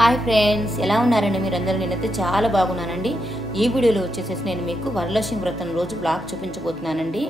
Hi friends, ఎలా ఉన్నారండి మీరందరూ? నేనైతే చాలా బాగున్నానండి. ఈ వీడియోలో వచ్చేసేసి నేను మీకు వరలక్ష్మి వ్రతం రోజు బ్లాగ్ చూపించబోతున్నానండి.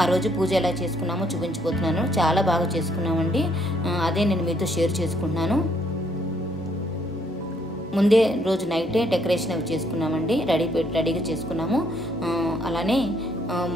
ఆ రోజు పూజ ఎలా చేసుకున్నామో చూపించబోతున్నాను. చాలా బాగా చేసుకున్నామండి. అదే నేను మీతో షేర్ చేసుకుంటున్నాను. ముందే రోజు నైటే డెకరేషన్ అవి చేసుకున్నామండి. రెడీగా చేసుకున్నాము. అలానే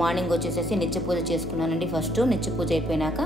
మార్నింగ్ వచ్చేసేసి నిత్య పూజ చేసుకున్నానండి. ఫస్ట్ నిత్య పూజ అయిపోయినాక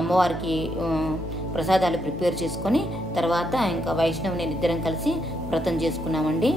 అమ్మవారికి ప్రసాదాలు ప్రిపేర్ చేసుకొని తర్వాత ఇంకా వైష్ణవ్ నేను ఇద్దరం కలిసి వ్రతం చేసుకున్నామండి.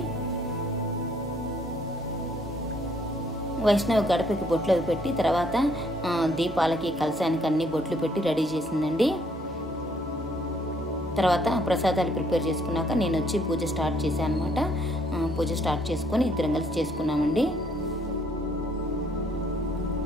వైష్ణవ్ గడపకి బొట్లు అవి పెట్టి తర్వాత దీపాలకి కలశానికి అన్ని బొట్లు పెట్టి రెడీ చేసిందండి. తర్వాత ప్రసాదాలు ప్రిపేర్ చేసుకున్నాక నేను వచ్చి పూజ స్టార్ట్ చేశాను అనమాట. పూజ స్టార్ట్ చేసుకొని ఇద్దరం కలిసి చేసుకున్నామండి.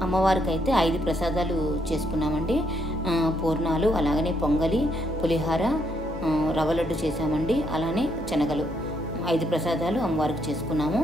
అమ్మవారికి అయితే 5 ప్రసాదాలు చేసుకున్నామండి. పూర్ణాలు, అలాగనే పొంగలి, పులిహార, రవ్వ లడ్డు చేసామండి. అలానే శనగలు 5 ప్రసాదాలు అమ్మవారికి చేసుకున్నాము.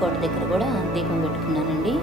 కోట దగ్గర కూడా దీపం పెట్టుకున్నానండి.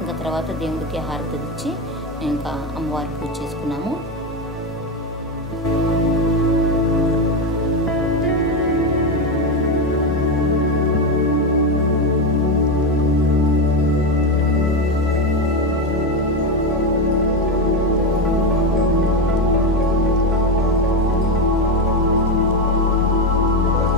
ఇంకా తర్వాత దేవుడికి హారతి ఇచ్చి ఇంకా అమ్మవారి పూజ చేసుకున్నాము.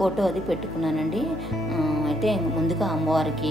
ఫోటో అది పెట్టుకున్నానండి. అయితే ముందుగా అమ్మవారికి,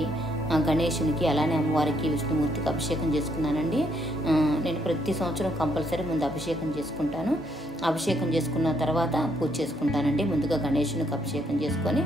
గణేశునికి, అలానే అమ్మవారికి, విష్ణుమూర్తికి అభిషేకం చేసుకున్నానండి. నేను ప్రతి సంవత్సరం కంపల్సరీ ముందు అభిషేకం చేసుకుంటాను. అభిషేకం చేసుకున్న తర్వాత పూజ చేసుకుంటానండి. ముందుగా గణేశునికి అభిషేకం చేసుకొని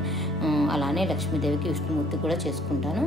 అలానే లక్ష్మీదేవికి, విష్ణుమూర్తికి కూడా చేసుకుంటాను.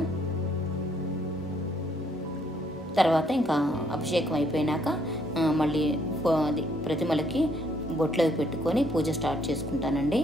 తర్వాత ఇంకా అభిషేకం అయిపోయినాక మళ్ళీ ప్రతిమలకి బొట్లు పెట్టుకొని పూజ స్టార్ట్ చేసుకుంటానండి.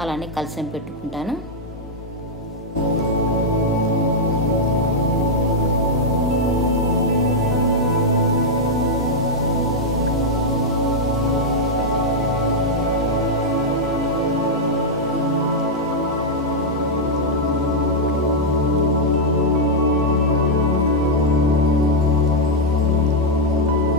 అలానే కలశం పెట్టుకుంటాను.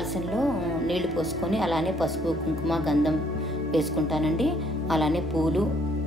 కలశంలో నీళ్లు పోసుకొని అలానే పసుపు కుంకుమ గంధం వేసుకుంటానండి. అలానే పూలు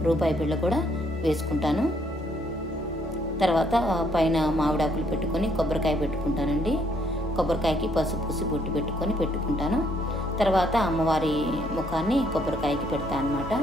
రూపాయి బిళ్ళ కూడా వేసుకుంటాను. తర్వాత పైన మామిడాకులు పెట్టుకొని కొబ్బరికాయ పెట్టుకుంటానండి. కొబ్బరికాయకి పసుపు పూసి బొట్టు పెట్టుకుంటాను. తర్వాత అమ్మవారి ముఖాన్ని కొబ్బరికాయకి పెడతాను అన్నమాట.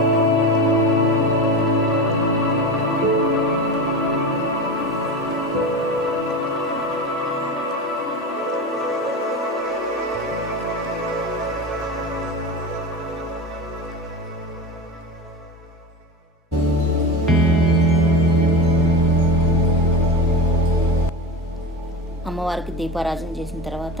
అమ్మవారికి దీపారాజన చేసిన తర్వాత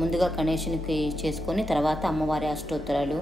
ముందుగా గణేశునికి చేసుకొని తర్వాత అమ్మవారి అష్టోత్తరాలు,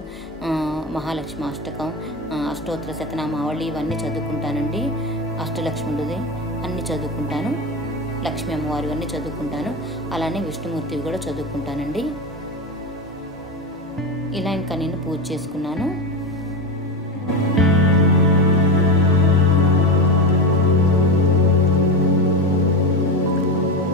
మహాలక్ష్మి అష్టకం, అష్టోత్తర శతనామావళి ఇవన్నీ చదువుకుంటానండి. అష్టలక్ష్ములది అన్నీ చదువుకుంటాను. లక్ష్మీ అమ్మవారి అన్నీ చదువుకుంటాను. అలానే విష్ణుమూర్తివి కూడా చదువుకుంటానండి. ఇలా ఇంకా నేను పూజ చేసుకున్నాను.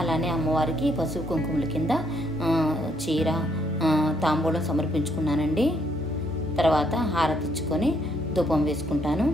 అలానే అమ్మవారికి పసుపు కుంకుమల కింద చీర తాంబూలం సమర్పించుకున్నానండి. తర్వాత హారతి ఇచ్చుకొని ధూపం వేసుకుంటాను.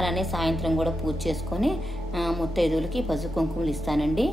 అలానే సాయంత్రం కూడా పూజ చేసుకొని ముత్తైదువులకి పసుపు కుంకుమలు ఇస్తానండి.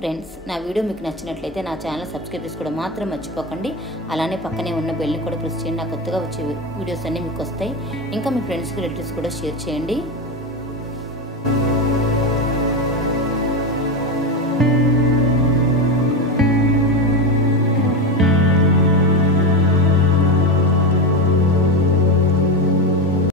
ఫ్రెండ్స్, నా వీడియో మీకు నచ్చినట్లయితే నా ఛానల్ సబ్స్క్రైబ్ చేసుకోవడం మాత్రం మర్చిపోకండి. అలానే పక్కనే ఉన్న బెల్ని కూడా ప్రెస్ చేయండి. నాకు కొత్తగా వచ్చే వీడియోస్ అన్నీ మీకు వస్తాయి. ఇంకా మీ ఫ్రెండ్స్కి రిలేటివ్స్ కూడా షేర్ చేయండి.